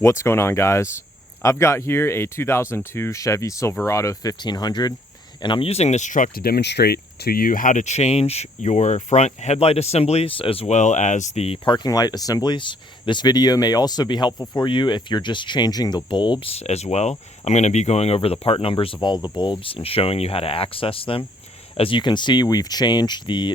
What's going on, guys? I've got here a 2002 Chevy Silverado 1500, and I'm using this truck to demonstrate to you how to change your front headlight assemblies as well as the parking light assemblies. This video may also be helpful for you if you're just changing the bulbs as well. I'm going to be going over the part numbers of all the bulbs and showing you how to access them. As you can see, we've changed the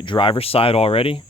driver's side already.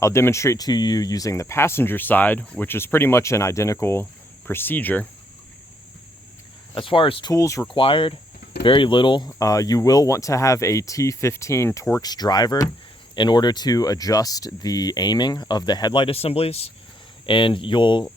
I'll demonstrate to you using the passenger side, which is pretty much an identical procedure. As far as tools required, very little. You will want to have a T15 Torx driver in order to adjust the aiming of the headlight assemblies. And you'll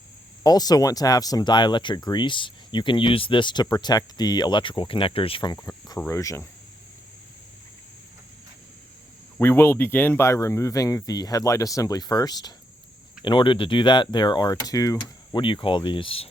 also want to have some dielectric grease. You can use this to protect the electrical connectors from corrosion. We will begin by removing the headlight assembly first. In order to do that, there are two, what do you call these?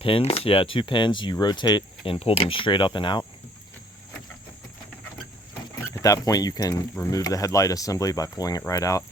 Pins? Yeah, two pins. You rotate and pull them straight up and out. At that point, you can remove the headlight assembly by pulling it right out.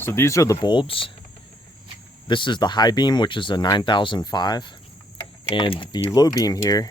So these are the bulbs. This is the high beam, which is a 9005, and the low beam here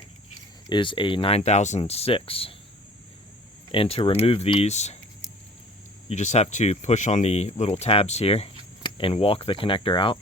is a 9006. And to remove these, you just have to push on the little tabs here and walk the connector out.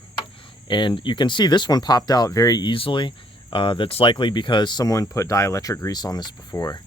And you can see this one popped out very easily. That's likely because someone put dielectric grease on this before.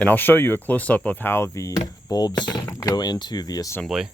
And I'll show you a close-up of how the bulbs go into the assembly.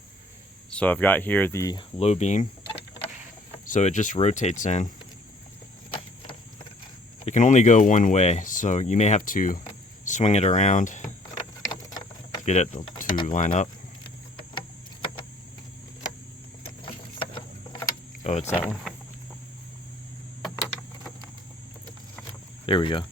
So I've got here the low beam. So it just rotates in. It can only go one way, so you may have to swing it around to get it to line up. Oh, it's that one. There we go.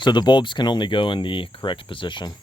So the bulbs can only go in the correct position.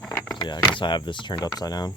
So yeah, I guess I have this turned upside down.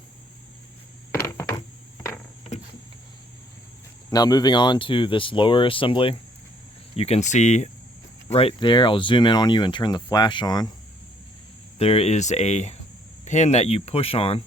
Now moving on to this lower assembly, you can see right there, I'll zoom in on you and turn the flash on. There is a pin that you push on,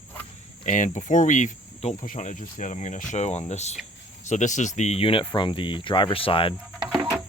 and before we don't push on it just yet, I'm going to show on this. So this is the unit from the driver's side,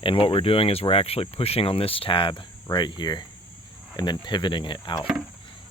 and what we're doing is we're actually pushing on this tab right here and then pivoting it out.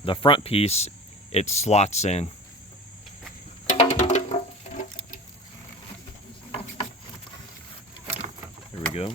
The front piece, it slots in. There we go.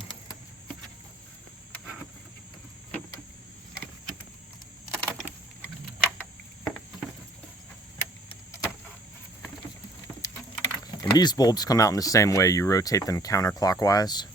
And these bulbs come out in the same way. You rotate them counterclockwise.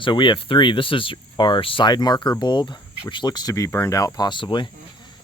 So we have three. This is our side marker bulb, which looks to be burned out possibly.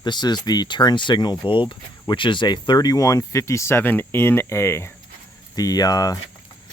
This is the turn signal bulb, which is a 3157NA,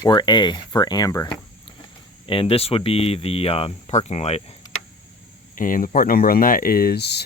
or A for amber. And this would be the parking light. And the part number on that is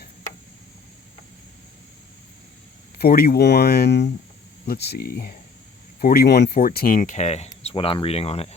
4114K is what I'm reading on it.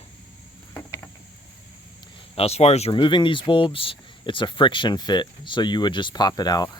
Now, as far as removing these bulbs, it's a friction fit, so you would just pop it out. A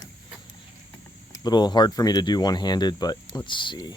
little hard for me to do one-handed, but let's see.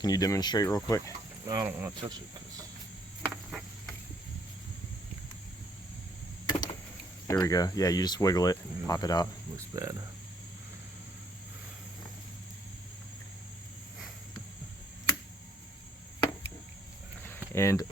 Can you demonstrate real quick? I don't want to touch it. There we go. Yeah, you just wiggle it, pop it out. Looks bad. And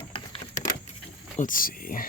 let's see.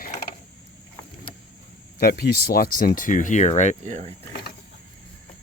That piece slots into here, right? Yeah, right there.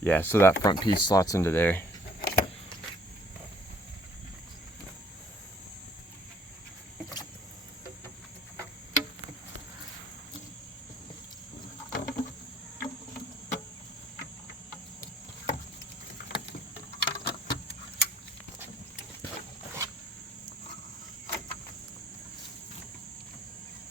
Yeah, so that front piece slots into there.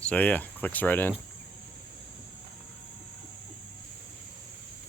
So yeah, clicks right in.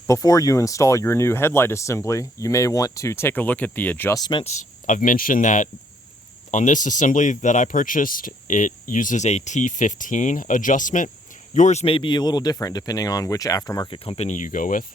Before you install your new headlight assembly, you may want to take a look at the adjustments. I've mentioned that on this assembly that I purchased, it uses a T15 adjustment. Yours may be a little different depending on which aftermarket company you go with.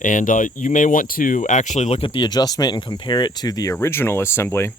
And you may want to actually look at the adjustment and compare it to the original assembly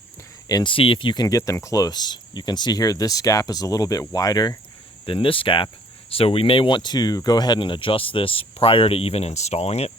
and see if you can get them close. You can see here this gap is a little bit wider than this gap. So we may want to go ahead and adjust this prior to even installing it.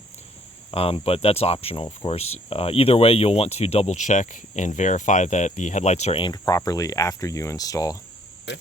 But that's optional, of course. Either way, you'll want to double check and verify that the headlights are aimed properly after you install. Okay.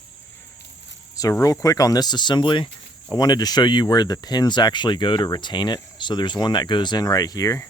So real quick on this assembly, I wanted to show you where the pins actually go to retain it. So there's one that goes in right here,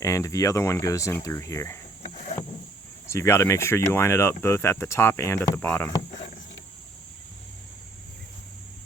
and the other one goes in through here. So you've got to make sure you line it up both at the top and at the bottom.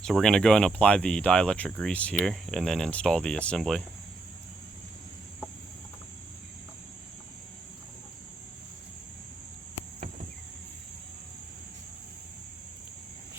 So we're going to go and apply the dielectric grease here and then install the assembly.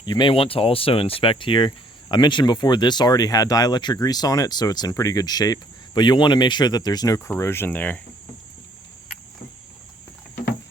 You may want to also inspect here. I mentioned before this already had dielectric grease on it, so it's in pretty good shape, but you'll want to make sure that there's no corrosion there.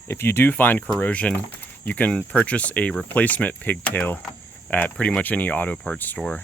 If you do find corrosion, you can purchase a replacement pigtail at pretty much any auto parts store.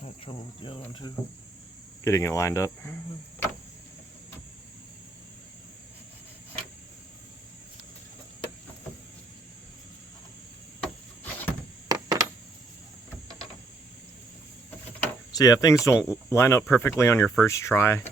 Had trouble with the other one too. Getting it lined up. So yeah, if things don't line up perfectly on your first try,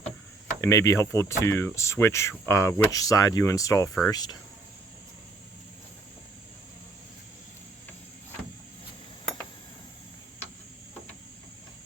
it may be helpful to switch which side you install first.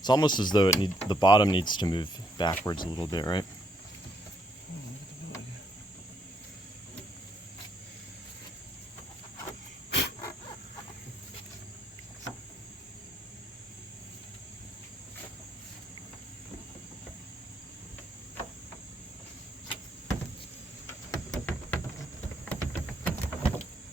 It's almost as though the bottom needs to move backwards a little bit, right?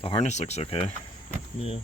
The harness looks okay. Yeah.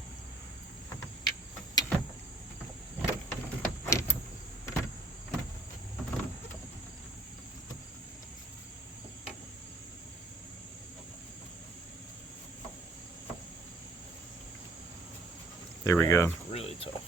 There we go. That's really tough.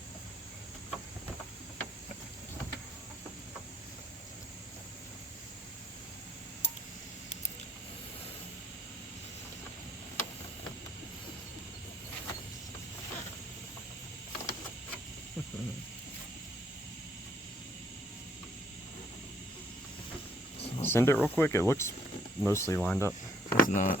Send it real quick. It looks mostly lined up. It's not.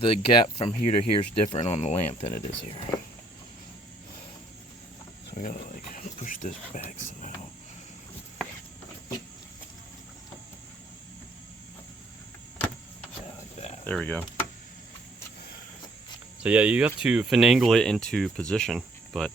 The gap from here to here is different on the lamp than it is here. So we gotta like push this back somehow. Yeah, like that. There we go. So yeah, you have to finagle it into position, but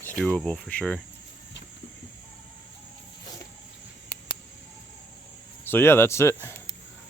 it's doable for sure. So yeah, that's it.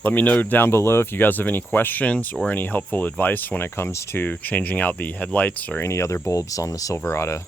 Let me know down below if you guys have any questions or any helpful advice when it comes to changing out the headlights or any other bulbs on the Silverado.